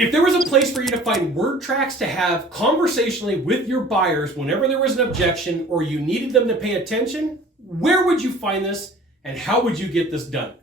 If there was a place for you to find word tracks to have conversationally with your buyers whenever there was an objection or you needed them to pay attention, where would you find this and how would you get this done?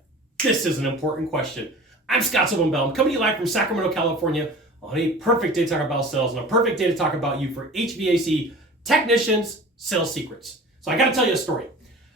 This is an important question. I'm Scott Sylvan. I'm coming to you live from Sacramento, California on a perfect day to talk about sales and a perfect day to talk about you for HVAC technicians, sales secrets. So I got to tell you a story.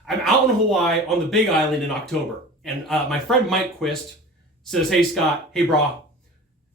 I'm out in Hawaii on the Big Island in October, and my friend Mike Quist says, "Hey Scott, hey brah,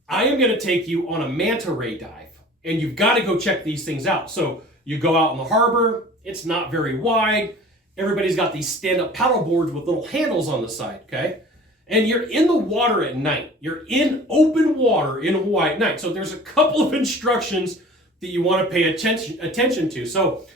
I am going to take you on a manta ray dive, and you've got to go check these things out." So you go out in the harbor. It's not very wide. Everybody's got these stand-up paddle boards with little handles on the side, okay? And you're in the water at night. You're in open water in Hawaii at night. So there's a couple of instructions that you want to pay attention to. So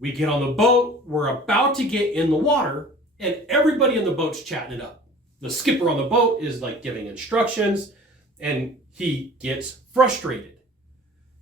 we get on the boat. We're about to get in the water, and everybody in the boat's chatting it up. The skipper on the boat is like giving instructions, and he gets frustrated.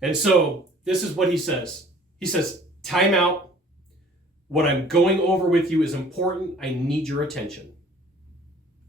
And so this is what he says. He says, "Time out. What I'm going over with you is important. I need your attention."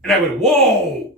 And I went, whoa,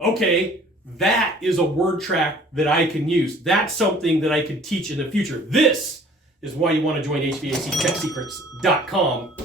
okay, that is a word track that I can use. That's something that I could teach in the future. This is why you want to join HVACTechSecrets.com.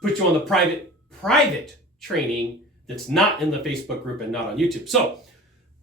Put you on the private training that's not in the Facebook group and not on YouTube. So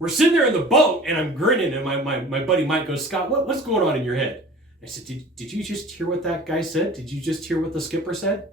we're sitting there in the boat, and I'm grinning, and my buddy Mike goes, "Scott, what's going on in your head?" I said, did you just hear what that guy said? Did you just hear what the skipper said?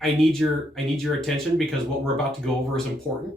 I need your attention because what we're about to go over is important.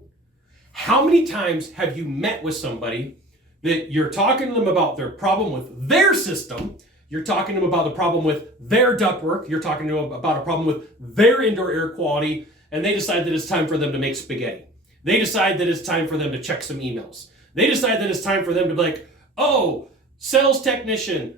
How many times have you met with somebody that you're talking to them about their problem with their system, you're talking to them about the problem with their ductwork, you're talking to them about a problem with their indoor air quality, and they decide that it's time for them to make spaghetti. They decide that it's time for them to check some emails. They decide that it's time for them to be like, "Oh, sales technician,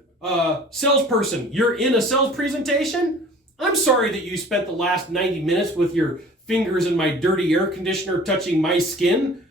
salesperson, you're in a sales presentation? I'm sorry that you spent the last 90 minutes with your fingers in my dirty air conditioner touching my skin.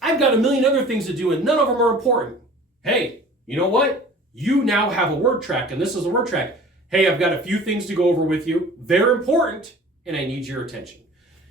I've got a million other things to do, and none of them are important." Hey, you know what? You now have a word track, and this is a word track. Hey, I've got a few things to go over with you. They're important, and I need your attention.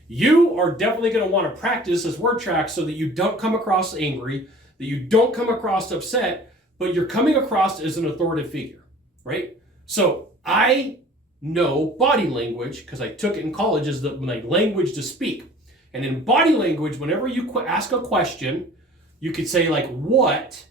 You are definitely going to want to practice this word track so that you don't come across angry, that you don't come across upset, but you're coming across as an authoritative figure, right? So I know body language because I took it in college as my language to speak. And in body language, whenever you ask a question, you could say like, "What?"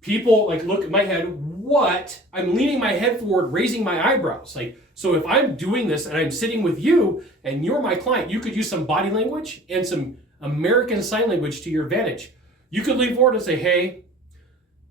People like look at my head, "What?" I'm leaning my head forward, raising my eyebrows. Like, so if I'm doing this and I'm sitting with you and you're my client, you could use some body language and some American Sign Language to your advantage. You could lean forward and say, "Hey,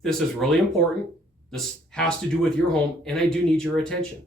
this is really important. This has to do with your home, and I do need your attention."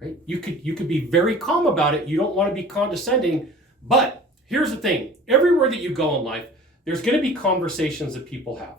Right? You could be very calm about it. You don't want to be condescending, but here's the thing. Everywhere that you go in life, there's going to be conversations that people have.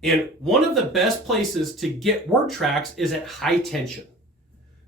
And one of the best places to get word tracks is at high tension.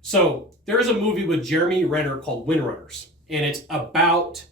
So there is a movie with Jeremy Renner called Windrunners, and it's about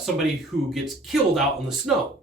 somebody who gets killed out in the snow,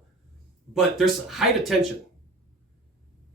but there's high tension.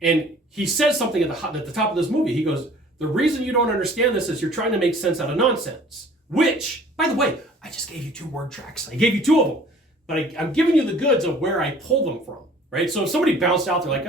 And he says something at the top of this movie. He goes, "The reason you don't understand this is you're trying to make sense out of nonsense." Which, by the way, I just gave you 2 word tracks. I gave you 2 of them, but I'm giving you the goods of where I pull them from, right? So if somebody bounced out, they're like,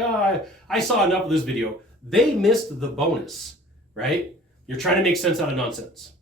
I saw enough of this video. They missed the bonus, right? You're trying to make sense out of nonsense.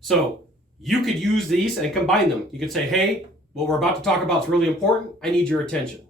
So you could use these and combine them. You could say, "Hey, what we're about to talk about is really important. I need your attention.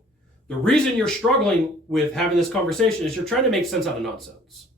The reason you're struggling with having this conversation is you're trying to make sense out of nonsense."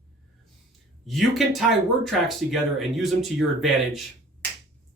You can tie word tracks together and use them to your advantage.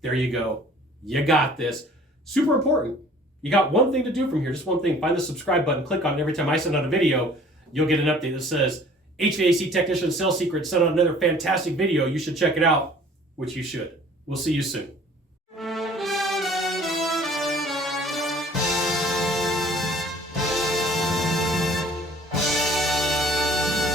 There you go. You got this. Super important. You got one thing to do from here, just one thing. Find the subscribe button, click on it. Every time I send out a video, you'll get an update that says, "HVAC Technician Sales Secrets sent out another fantastic video. You should check it out," which you should. We'll see you soon.